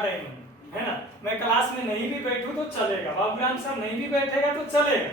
Start है ना। मैं क्लास में नहीं भी बैठूं तो चलेगा, बाबूराम सर नहीं भी बैठेगा तो चलेगा,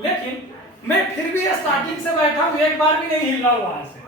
लेकिन मैं फिर भी स्टार्टिंग से बैठा हूं, एक बार भी नहीं हिल रहा वहां से।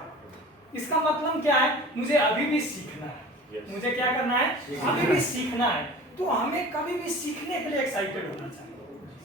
इसका मतलब क्या है, मुझे अभी भी सीखना है। मुझे क्या करना है, अभी भी सीखना है। तो हमें कभी भी सीखने के लिए एक्साइटेड होना चाहिए।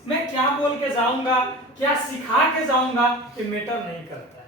मैं क्या बोल के जाऊंगा, क्या सिखा के जाऊंगा, ये मैटर नहीं करता है।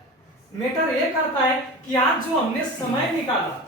मैटर ये करता है कि आज जो हमने समय निकाला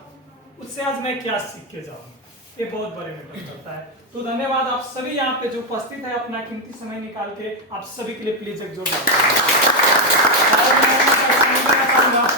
उससे आज मैं क्या सीख के जाऊंगा, ये बहुत बड़े मैटर करता है। तो धन्यवाद आप सभी यहाँ पे जो उपस्थित है, अपना कीमती समय निकाल के आप सभी के लिए प्लीज एक जोरदार।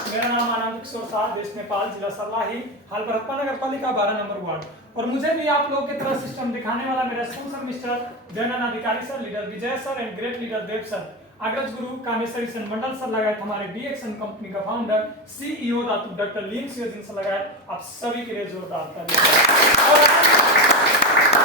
मेरा नाम आनंद किशोर साह, देश नेपाल, जिला सर्लाही, हाल भरतपुर नगर पालिका 12 नंबर वार्ड। और मुझे भी आप लोगों की तरह सिस्टम दिखाने वाला मेरा sponsor mister general Adhikari sir, leader Vijay sir and great leader Dev sir, अग्रज गुरु कामेश्वरी सन मंडल सर लगाए, हमारे डीएक्सन कंपनी का founder CEO doctor Lim Siow Jin sir लगाए, आप सभी के लिए जोरदार तालियां।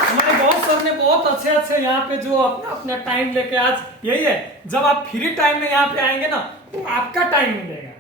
हमारे बॉस सर ने बहुत अच्छे यहाँ पे जो अपना टाइम लेके, आज यही है, जब आप फ्री टाइम में यहाँ पे आएंगे ना तो आपका टाइम मिलेगा,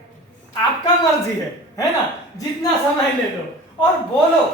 आपका मर्जी है ना, जितना समय ले लो और बोलो,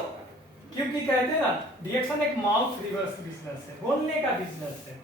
क्योंकि कहते हैं ना डीएक्शन एक माउथ रिवर्स बिजनेस है, बोलने का बिजनेस है।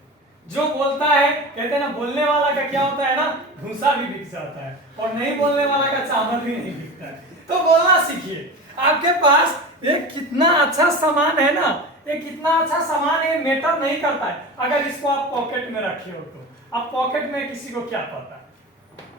जो बोलता है, कहते हैं ना, बोलने वाला का क्या होता है ना, भूसा भी बिक जाता है, और नहीं बोलने वाला का चावल भी नहीं बिकता है। तो बोलना सीखिए। आपके पास एक कितना अच्छा सामान है ना, ये कितना अच्छा सामान है, मैटर नहीं करता है। अगर इसको आप पॉकेट में रखे हो तो अब पॉकेट में किसी को क्या पता,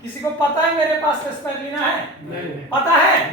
किसी को पता है मेरे पास स्पेरुलिना है? नहीं। पता है?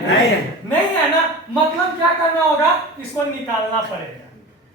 नहीं है ना। मतलब क्या करना होगा, इसको निकालना पड़ेगा,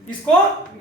इसको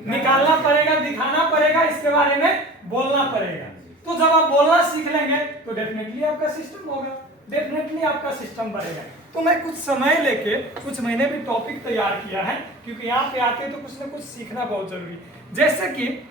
निकालना पड़ेगा, दिखाना पड़ेगा, इसके बारे में बोलना पड़ेगा। तो जब आप बोलना सीख लेंगे तो डेफिनेटली आपका सिस्टम होगा, डेफिनेटली आपका सिस्टम बढ़ेगा। तो मैं कुछ समय लेके, कुछ महीने भी टॉपिक तैयार किया है, क्योंकि यहाँ पे आके तो कुछ ना कुछ सीखना बहुत जरूरी। जैसे कि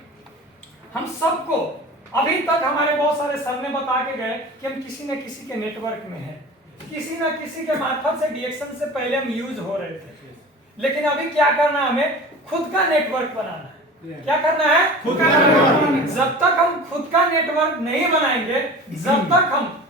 हम सबको अभी तक हमारे बहुत सारे सर ने बता के गए कि हम किसी न किसी के नेटवर्क में हैं, किसी न किसी के मार्फत से डीएक्शन से पहले हम यूज हो रहे थे। लेकिन अभी क्या करना है, हमें खुद का नेटवर्क बनाना है। क्या करना है? खुद का नेटवर्क। जब तक हम खुद का नेटवर्क नहीं बनाएंगे,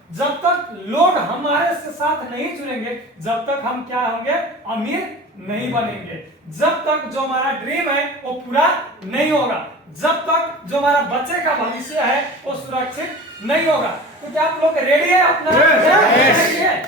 जब तक लोग हमारे से साथ नहीं जुड़ेंगे, जब तक हम क्या होंगे, अमीर नहीं बनेंगे। जब तक जो हमारा ड्रीम है वो पूरा नहीं होगा, जब तक जो हमारा बच्चे का भविष्य है वो सुरक्षित नहीं होगा। तो क्या आप लोग रेडी है? अपना रेडी है?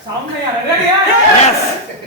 सामने यार रेडी है?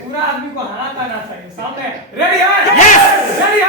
पूरा आदमी को हाथ आना चाहिए। सामने रेडी है? रेडी है?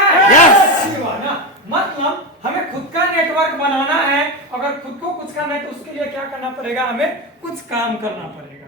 मतलब हमें खुद का नेटवर्क बनाना है। अगर खुद को कुछ करना है तो उसके लिए क्या करना पड़ेगा, हमें कुछ काम करना पड़ेगा।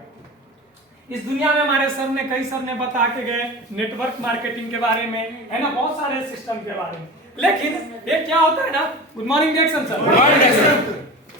इस दुनिया में हमारे सर ने, कई सर ने बता के गए नेटवर्क मार्केटिंग के बारे में, है ना, बहुत सारे सिस्टम के बारे में। लेकिन ये क्या होता है ना, गुड मॉर्निंग डिएक्शन सर।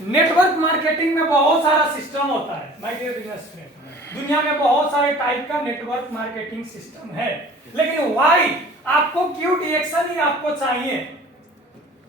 नेटवर्क मार्केटिंग में बहुत सारा सिस्टम होता है माय डियर बिजनेस फ्रेंड। दुनिया में बहुत सारे टाइप का नेटवर्क मार्केटिंग सिस्टम है, लेकिन व्हाई आपको क्यों डीएक्शन ही आपको चाहिए?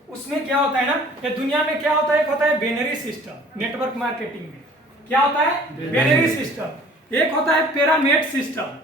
उसमें क्या होता है ना, ये दुनिया में क्या होता है, एक होता है बेनरी सिस्टम। नेटवर्क मार्केटिंग में क्या होता है? बेनरी सिस्टम। एक होता है पिरामिड सिस्टम,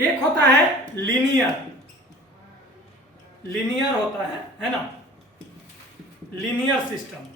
एक होता है लीनियर होता है ना, लीनियर सिस्टम।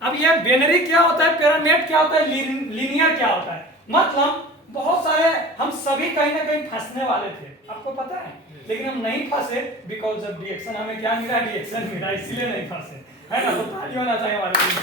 अब ये बेनरी क्या होता है, पिरामिड क्या होता है, लीनियर क्या होता है? मतलब बहुत सारे हम सभी कहीं ना कहीं फंसने वाले थे, आपको पता है, लेकिन हम नहीं फंसे बिकॉज ऑफ डीएक्शन। हमें क्या मिला? डीएक्शन मिला, इसलिए नहीं फंसे, है ना। तो ताली होना चाहिए हमारे सिस्टम।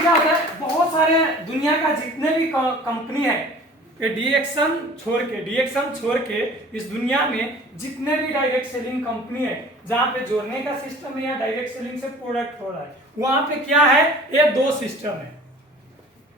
क्या होता है, बहुत सारे दुनिया का जितने भी कंपनी है, ये डीएक्शन छोड़ के इस दुनिया में जितने भी डायरेक्ट सेलिंग कंपनी है, जहां पे जोड़ने का सिस्टम है या डायरेक्ट सेलिंग से प्रोडक्ट हो रहा है, वहां पे क्या है, ये दो सिस्टम है।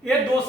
ये दो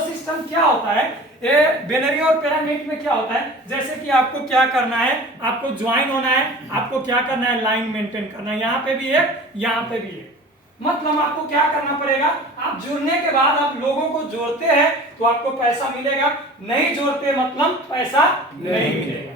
सिस्टम क्या होता है, ये बेनरी और पिरामिड में क्या होता है, जैसे कि आपको क्या करना है, आपको ज्वाइन होना है, आपको क्या करना है, लाइन मेंटेन करना है। यहाँ पे भी एक, यहाँ पे भी एक। मतलब आपको क्या करना पड़ेगा, आप जुड़ने के बाद आप लोगों को जोड़ते हैं तो आपको पैसा मिलेगा, नहीं जोड़ते मतलब पैसा नहीं मिलेगा,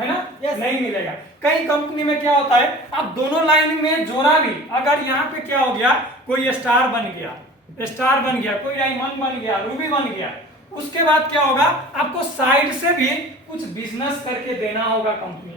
है ना। नहीं मिलेगा। कई कंपनी में क्या होता है, आप दोनों लाइन में जोड़ा भी, अगर यहाँ पे क्या हो गया, कोई स्टार बन गया, कोई डायमंड बन गया, रूबी बन गया, उसके बाद क्या होगा, आपको साइड से भी कुछ बिजनेस करके देना होगा कंपनी को।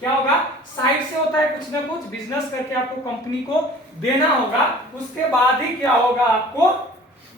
क्या होगा, साइड से होता है कुछ ना कुछ बिजनेस करके आपको कंपनी को देना होगा, उसके बाद ही क्या होगा, आपको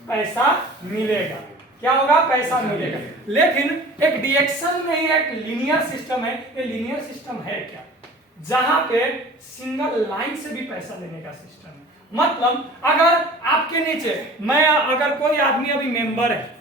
पैसा मिलेगा। क्या होगा, पैसा मिलेगा। लेकिन एक डीएक्शन में ही एक लीनियर सिस्टम है। ये लीनियर सिस्टम है क्या, जहां पे सिंगल लाइन से भी पैसा लेने का सिस्टम है। मतलब अगर आपके नीचे अगर कोई आदमी अभी मेंबर है,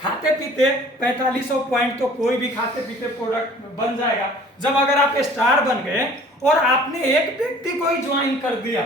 खाते पीते 4500 पॉइंट तो कोई भी खाते पीते प्रोडक्ट बन जाएगा। जब अगर आप स्टार बन गए और आपने एक व्यक्ति को ही ज्वाइन कर दिया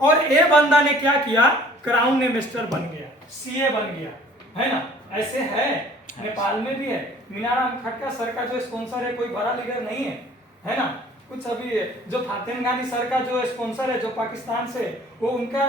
और ये बंदा ने क्या किया, क्राउन इन्वेस्टर बन गया, सीए बन गया, है ना, ऐसे है, नेपाल में भी है। मीनाराम खटका सर का जो स्पॉन्सर है कोई बड़ा लीडर नहीं है ना। कुछ अभी जो फातिन गानी सर का जो स्पॉन्सर है जो पाकिस्तान से, वो उनका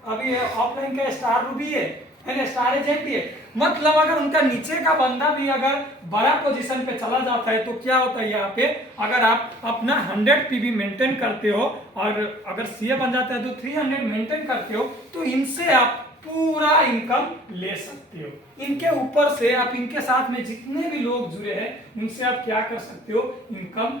अभी ऑफलाइन का स्टार रूबी है ना, स्टार एजेंट ही है। मतलब अगर उनका नीचे का बंदा भी अगर बड़ा पोजीशन पे चला जाता है तो क्या होता है, यहाँ पे अगर आप अपना 100 पीवी मेंटेन करते हो और अगर सीए बन जाता है तो 300 मेंटेन करते हो, तो इनसे आप पूरा इनकम ले सकते हो। इनके ऊपर से आप इनके साथ में जितने भी लोग जुड़े हैं उनसे आप क्या कर सकते हो, इनकम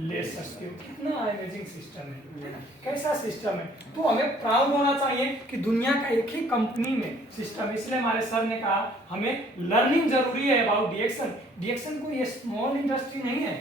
ले सकते हो। कितना अमेजिंग सिस्टम है, कैसा सिस्टम है। तो हमें प्राउड होना चाहिए कि दुनिया का एक ही कंपनी में सिस्टम। इसलिए हमारे सर ने कहा हमें लर्निंग जरूरी है अबाउट डीएक्शन। डीएक्शन कोई स्मॉल इंडस्ट्री नहीं है।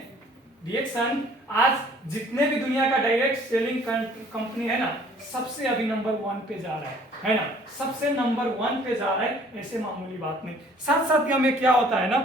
डीएक्शन आज जितने भी दुनिया का डायरेक्ट सेलिंग कंपनी है ना, सबसे अभी नंबर 1 पे जा रहा है ना, सबसे नंबर 1 पे जा रहा है। ऐसे मामूली बात नहीं। साथ साथ ही हमें क्या होता है ना,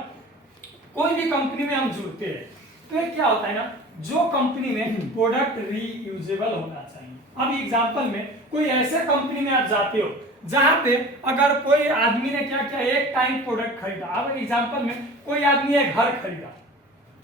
कोई भी कंपनी में हम जुड़ते हैं तो ये क्या होता है ना, जो कंपनी में प्रोडक्ट रीयूजेबल होना चाहिए। अब एग्जांपल में कोई ऐसे कंपनी में आप जाते हो जहां पे अगर कोई आदमी ने क्या किया, एक टाइम प्रोडक्ट खरीदा। अब एग्जांपल में कोई आदमी एक घर खरीदा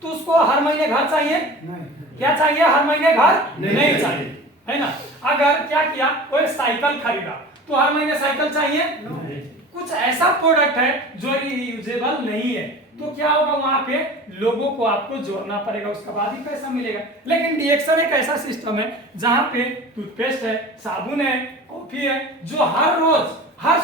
तो उसको हर महीने घर चाहिए नहीं। क्या चाहिए, हर महीने घर नहीं चाहिए, है ना। अगर क्या किया, कोई साइकिल खरीदा तो हर महीने साइकिल चाहिए नहीं। कुछ ऐसा प्रोडक्ट है जो रीयूजेबल नहीं है तो क्या होगा, वहां पे लोगों को आपको जोड़ना पड़ेगा, उसके बाद ही पैसा मिलेगा। लेकिन डीएक्शन एक ऐसा सिस्टम है जहां पे टूथपेस्ट है, साबुन है, कॉफी है, जो हर रोज हर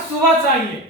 सुबह चाहिए।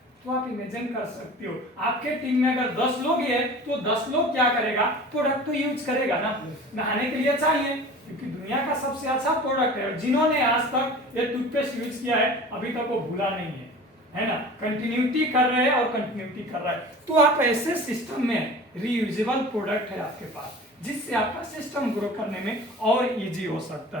तो आप इमेजिन कर सकते हो आपके टीम में अगर 10 लोग है तो 10 लोग क्या करेगा, प्रोडक्ट तो यूज करेगा ना। नहाने के लिए चाहिए क्योंकि दुनिया का सबसे अच्छा प्रोडक्ट है। जिन्होंने आज तक ये टूथपेस्ट यूज किया है अभी तक वो भूला नहीं है ना, कंटिन्यूटी कर रहे हैं और कंटिन्यूटी कर रहा है। तो आप ऐसे सिस्टम में रीयूजेबल प्रोडक्ट है आपके पास, जिससे आपका सिस्टम ग्रो करने में और इजी हो सकता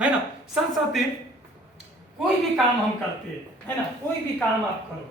है ना। साथ साथ कोई भी काम हम करते हैं, है ना, कोई भी काम आप करो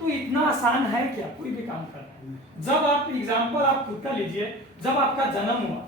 तो इतना आसान है क्या, कोई भी काम करना। जब आप एग्जांपल आप खुद का लीजिए, जब आपका जन्म हुआ,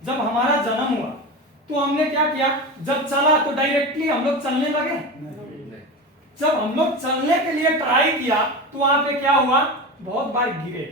जब हमारा जन्म हुआ तो हमने क्या किया, जब चला तो डायरेक्टली हम लोग चलने लगे। जब हम लोग चलने के लिए ट्राई किया तो वहां पे क्या हुआ, बहुत बार गिरे,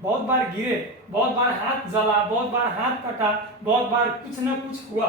बहुत बार गिरे, बहुत बार हाथ जला, बहुत बार हाथ कटा, बहुत बार कुछ ना कुछ हुआ।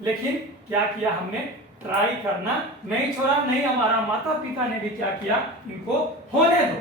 लेकिन क्या किया, हमने ट्राई करना नहीं छोड़ा। नहीं, हमारा माता पिता ने भी क्या किया, इनको होने दो,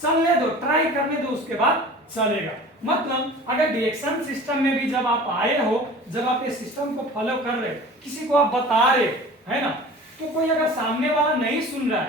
चलने दो, ट्राई करने दो, उसके बाद चलेगा। मतलब अगर डीएक्शन सिस्टम में भी जब आप आए हो, जब आप इस सिस्टम को फॉलो कर रहे, किसी को आप बता रहे, है ना, तो कोई अगर सामने वाला नहीं सुन रहा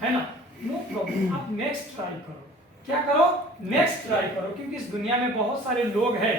है ना, नो प्रॉब्लम, आप नेक्स्ट ट्राई करो। क्या करो, नेक्स्ट ट्राई करो, क्योंकि इस दुनिया में बहुत सारे लोग हैं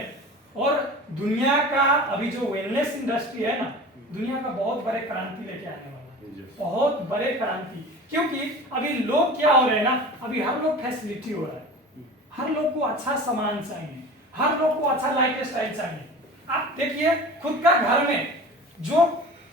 और दुनिया का अभी जो वेलनेस इंडस्ट्री है ना, दुनिया का बहुत बड़े क्रांति लेके आने वाला है, बहुत बड़े क्रांति। क्योंकि अभी लोग क्या हो रहे हैं ना, अभी हर लोग फैसिलिटी हो रहा है, हर लोग को अच्छा सामान चाहिए, हर लोग को अच्छा लाइफ स्टाइल चाहिए। आप देखिए खुद का घर में जो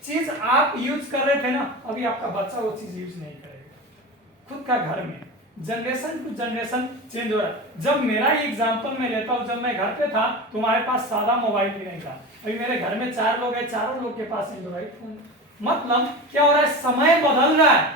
चीज आप यूज कर रहे थे ना, अभी आपका बच्चा वो चीज यूज नहीं करेगा। खुद का घर में जनरेशन टू जनरेशन चेंज हो रहा है। जब मेरा ही एग्जांपल मैं लेता हूं, जब मैं घर पे था तो हमारे पास सादा मोबाइल भी नहीं था। अभी मेरे घर में 4 लोग हैं, चारों लोग के पास एंड्रॉइड फोन। मतलब क्या हो रहा है, समय बदल रहा है,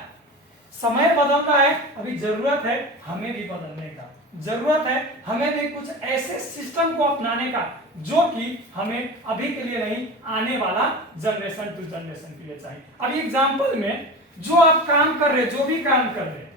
समय बदल रहा है। अभी जरूरत है हमें भी बदलने का, जरूरत है हमें भी कुछ ऐसे सिस्टम को अपनाने का जो कि हमें अभी के लिए नहीं, आने वाला जनरेशन टू जनरेशन के लिए चाहिए। अभी एग्जांपल में जो आप काम कर रहे, जो भी काम कर रहे,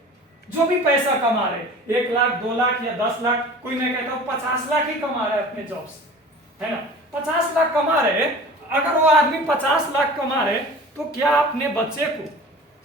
जो भी पैसा कमा रहे, 1 लाख 2 लाख या 10 लाख, कोई मैं कहता हूं 50 लाख ही कमा रहा है अपने जॉब से, है ना, 50 लाख कमा रहे। अगर वो आदमी 50 लाख कमा रहे तो क्या अपने बच्चे को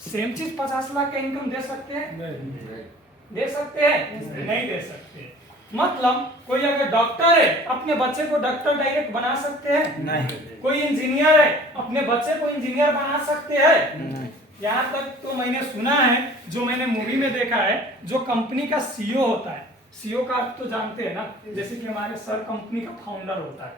सेम चीज 50 लाख का इनकम दे सकते हैं? नहीं। दे सकते हैं? नहीं दे सकते। मतलब कोई अगर डॉक्टर है, अपने बच्चे को डॉक्टर डायरेक्ट बना सकते हैं? नहीं। कोई इंजीनियर है, अपने बच्चे को इंजीनियर बना सकते हैं? नहीं। यहाँ तक तो मैंने सुना है, जो मैंने मूवी में देखा है, जो कंपनी का सीईओ होता है, सीईओ का आप तो जानते हैं ना, जैसे कि हमारे सर कंपनी का फाउंडर होता है,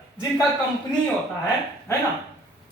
जिनका कंपनी होता है ना,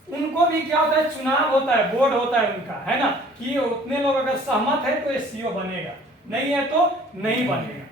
उनको भी क्या होता है, चुनाव होता है, बोर्ड होता है उनका, है ना, कि उतने लोग अगर सहमत है तो ये सीईओ बनेगा, नहीं है तो नहीं बनेगा।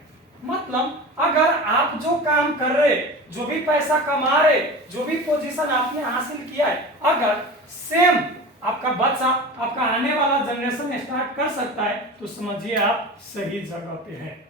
मतलब अगर आप जो काम कर रहे, जो भी पैसा कमा रहे, जो भी पोजीशन आपने हासिल किया है, अगर सेम आपका बच्चा, आपका आने वाला जनरेशन स्टार्ट कर सकता है, तो समझिए आप सही जगह पे हैं,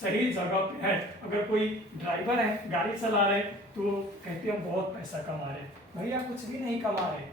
सही जगह पे है। अगर कोई ड्राइवर है, गाड़ी चला रहे, तो कहते हैं बहुत पैसा कमा रहे, भैया कुछ भी नहीं कमा रहे,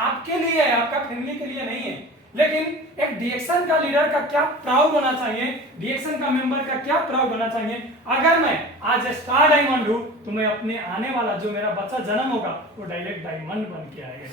आपके लिए है, आपका फैमिली के लिए नहीं है। लेकिन एक डीएक्शन का लीडर का क्या प्राउड होना चाहिए, डीएक्शन का मेंबर का क्या प्राउड होना चाहिए, अगर मैं आज स्टार डायमंड हूं, तो मैं अपने आने वाला जो मेरा बच्चा जन्म होगा, वो डायरेक्ट डायमंड बन के आएगा।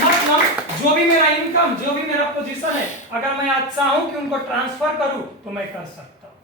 मतलब जो भी मेरा इनकम, जो भी मेरा पोजीशन है, अगर मैं आज चाहूं कि उनको ट्रांसफर करूं, तो मैं कर सकता हूं।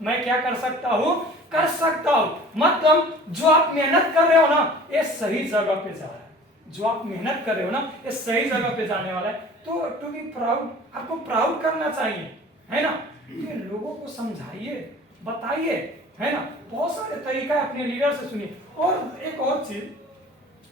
मैं क्या कर सकता हूं, कर सकता हूं। मतलब जो आप मेहनत कर रहे हो ना, ये सही जगह पे जा रहा है, जो आप मेहनत कर रहे हो ना, ये सही जगह पे जाने वाला है। तो टू बी प्राउड, आपको प्राउड करना चाहिए, है ना। ये लोगों को समझाइए, बताइए, है ना, बहुत सारे तरीका है, अपने लीडर से सुनिए। और एक और चीज,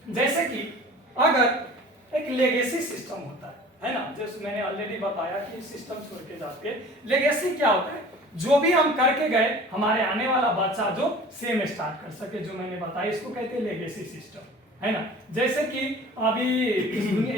जैसे कि अगर एक लेगेसी सिस्टम होता है ना, जैसे मैंने ऑलरेडी बताया कि सिस्टम छोड़ के जाते हैं। लेगेसी क्या होता है, जो भी हम करके गए, हमारे आने वाला बच्चा जो सेम स्टार्ट कर सके, जो मैंने बताया, इसको कहते हैं लेगेसी सिस्टम, है ना। जैसे कि अभी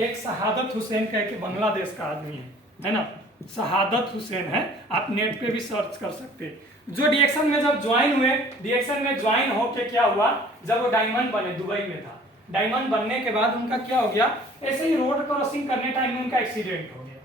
एक शहादत हुसैन कह के बांग्लादेश का आदमी है ना, शहादत हुसैन है, आप नेट पे भी सर्च कर सकते हैं। जो डीएक्शन में जब ज्वाइन हुए, डीएक्शन में ज्वाइन होके क्या हुआ, जब वो डायमंड बने, दुबई में था, डायमंड बनने के बाद उनका क्या हो गया, ऐसे ही रोड क्रॉसिंग करने टाइम में उनका एक्सीडेंट हो गया,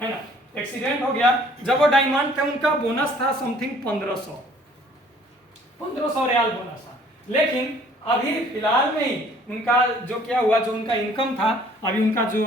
है ना, एक्सीडेंट हो गया। जब वो डायमंड थे, उनका बोनस था समथिंग 1500 रियाल बोनस था। लेकिन अभी फिलहाल में ही उनका जो क्या हुआ, जो उनका इनकम था, अभी उनका जो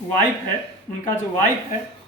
वाइफ है,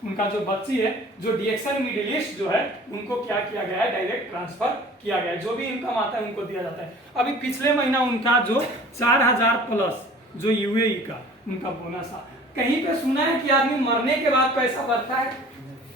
उनका जो बच्ची है, जो डीएक्शन मिडिल ईस्ट जो है, उनको क्या किया गया है, डायरेक्ट ट्रांसफर किया गया है। जो भी इनकम आता है उनको दिया जाता है। अभी पिछले महीना उनका जो 4000 प्लस जो यूएई का उनका बोनस था। कहीं पे सुना है कि आदमी मरने के बाद पैसा बढ़ता है?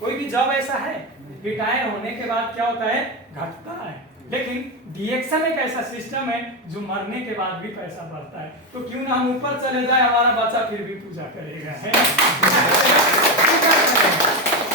कोई भी जॉब ऐसा है? रिटायर होने के बाद क्या होता है, घटता है। लेकिन डीएक्शन एक ऐसा सिस्टम है जो मरने के बाद भी पैसा बढ़ता है। तो क्यों ना हम ऊपर चले जाए, हमारा बच्चा फिर भी पूजा करेगा, है।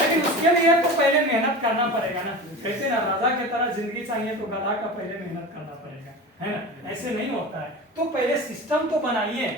लेकिन उसके लिए तो पहले मेहनत करना पड़ेगा ना। कहते ना, राजा की तरह जिंदगी चाहिए तो गधा का पहले मेहनत करना पड़ेगा, है ना। ऐसे नहीं होता है। तो पहले सिस्टम तो बनाइए,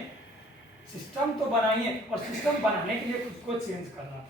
सिस्टम तो बनाइए, और सिस्टम बनाने के लिए खुद को चेंज करना पड़ेगा।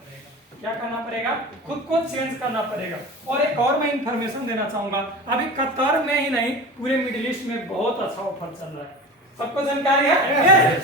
क्या करना पड़ेगा, खुद को चेंज करना पड़ेगा। और एक और मैं इंफॉर्मेशन देना चाहूंगा, अभी कतर में ही नहीं, पूरे मिडिल ईस्ट में बहुत अच्छा ऑफर चल रहा है, सबको जानकारी है।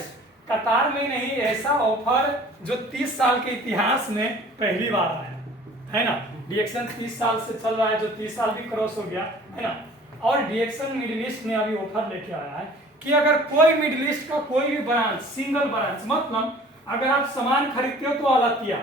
कतार में नहीं, ऐसा ऑफर जो 30 साल के इतिहास में पहली बार आया, है ना। डीएक्शन 30 साल से चल रहा है, जो 30 साल भी क्रॉस हो गया, है ना। और डीएक्शन मिडिल ईस्ट ने अभी ऑफर लेके आया है कि अगर कोई मिडिल ईस्ट का कोई भी ब्रांच, सिंगल ब्रांच, मतलब अगर आप सामान खरीदते हो तो अलातिया,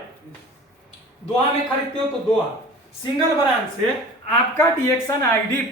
दोहा में खरीदते हो तो दोहा, सिंगल ब्रांच से आपका डीएक्शन आईडी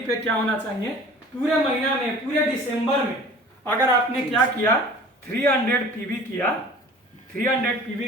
पे क्या होना चाहिए, पूरे महीना में, पूरे दिसंबर में अगर आपने क्या किया, 300 पीवी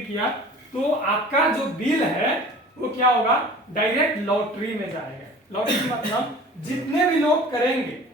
किया, तो आपका जो बिल है वो क्या होगा, डायरेक्ट लॉटरी में जाएगा। लॉटरी मतलब जितने भी लोग करेंगे,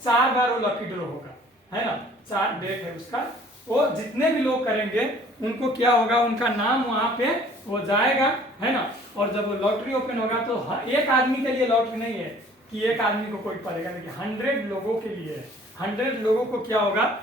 4 बार वो लकी ड्रॉ होगा, है ना, 4 डेट है उसका। वो जितने भी लोग करेंगे उनको क्या होगा, उनका नाम वहां पे हो जाएगा, है ना। और जब वो लॉटरी ओपन होगा तो एक आदमी के लिए लॉटरी नहीं है कि एक आदमी को कोई पड़ेगा, लेकिन 100 लोगों के लिए, 100 लोगों को क्या होगा,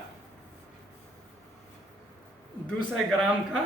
200 ग्राम का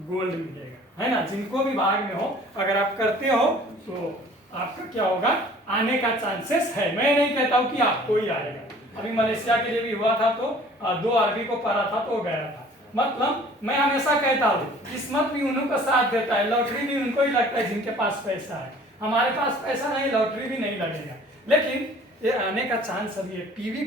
गोल्ड मिलेगा, है ना। जिनको भी भाग में हो, अगर आप करते हो तो आपका क्या होगा, आने का चांसेस है। मैं नहीं कहता हूं कि आपको ही आएगा। अभी मलेशिया के लिए भी हुआ था, तो 2 अरबी को पड़ा था तो गया था। मतलब मैं हमेशा कहता हूँ, किस्मत भी उन्हीं का साथ देता है, लॉटरी भी उनको ही लगता है जिनके पास पैसा है। हमारे पास पैसा नहीं, लॉटरी भी नहीं लगेगा, लेकिन ये आने का चांस अभी है। पीवी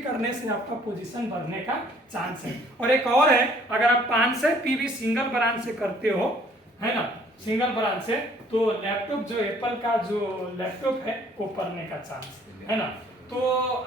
करने से आपका पोजीशन बढ़ने का चांस है। और एक और है, अगर आप 500 पीवी सिंगल ब्रांच से करते हो, है ना, सिंगल ब्रांच से, तो लैपटॉप जो एप्पल का जो लैपटॉप है वो पढ़ने का चांस है ना। तो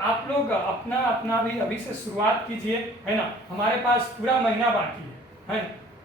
आप लोग अपना अपना भी अभी से शुरुआत कीजिए, है ना। हमारे पास पूरा महीना बाकी है।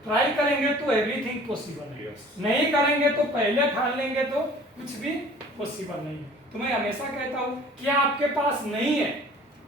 ट्राई करेंगे तो एवरीथिंग पॉसिबल है, नहीं करेंगे तो पहले ठान लेंगे तो कुछ भी पॉसिबल नहीं है। तो मैं हमेशा कहता हूँ क्या आपके पास नहीं है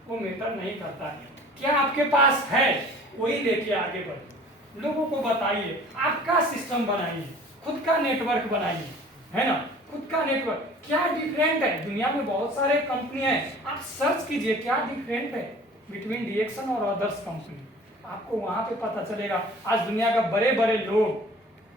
वो मैटर नहीं करता है, क्या आपके पास है वही लेके आगे बढ़िए, लोगों को बताइए, आपका सिस्टम बनाइए, खुद का नेटवर्क बनाइए, है ना। खुद का नेटवर्क क्या डिफरेंट है, दुनिया में बहुत सारे कंपनियां हैं, आप सर्च कीजिए क्या डिफरेंट है बिटवीन डीएक्सन और अदर्स कंपनी, आपको वहां पे पता चलेगा। आज दुनिया का बड़े बड़े लोग,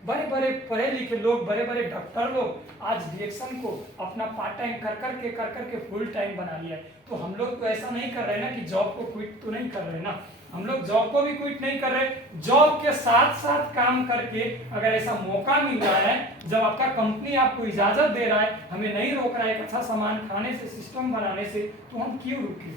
बड़े बड़े पढ़े लिखे लोग, बड़े बड़े डॉक्टर लोग आज डीएक्सन को अपना पार्ट टाइम कर करके फुल टाइम बना लिया है। तो हम लोग तो ऐसा नहीं कर रहे ना कि जॉब को क्विट तो नहीं कर रहे ना, हम लोग जॉब को भी क्विट नहीं कर रहे, जॉब के साथ साथ काम करके अगर ऐसा मौका मिल रहा है, जब आपका कंपनी आपको इजाजत दे रहा है, हमें नहीं रोक रहा है एक अच्छा सामान खाने से, सिस्टम बनाने से, तो हम क्यों रुके,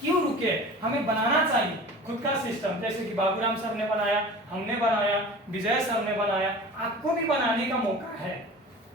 क्यों रुके। हमें बनाना चाहिए खुद का सिस्टम, जैसे कि बाबूराम सर ने बनाया, हमने बनाया, विजय सर ने बनाया, आपको भी बनाने का मौका है,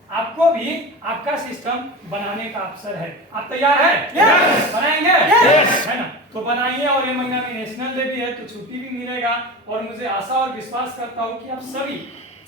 आपको भी आपका सिस्टम बनाने का अवसर है। आप तैयार हैं? yes! बनाएंगे? yes! है ना। तो बनाइए, और ये महीना में नेशनल डे भी है तो छुट्टी भी मिलेगा, और मुझे आशा और विश्वास करता हूँ कि आप सभी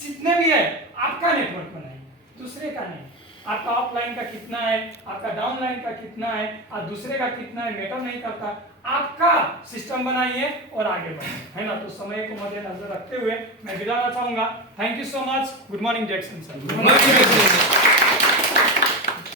जितने भी है आपका नेटवर्क बनाइए, दूसरे का नहीं। आपका ऑफलाइन का कितना है, आपका डाउनलाइन का कितना है, और दूसरे का कितना है मैटर नहीं करता, आपका सिस्टम बनाइए और आगे बढ़िए, है ना। तो समय को मद्देनजर रखते हुए मैं विदा लेना चाहूंगा। Thank you so much. Good morning Jackson sir.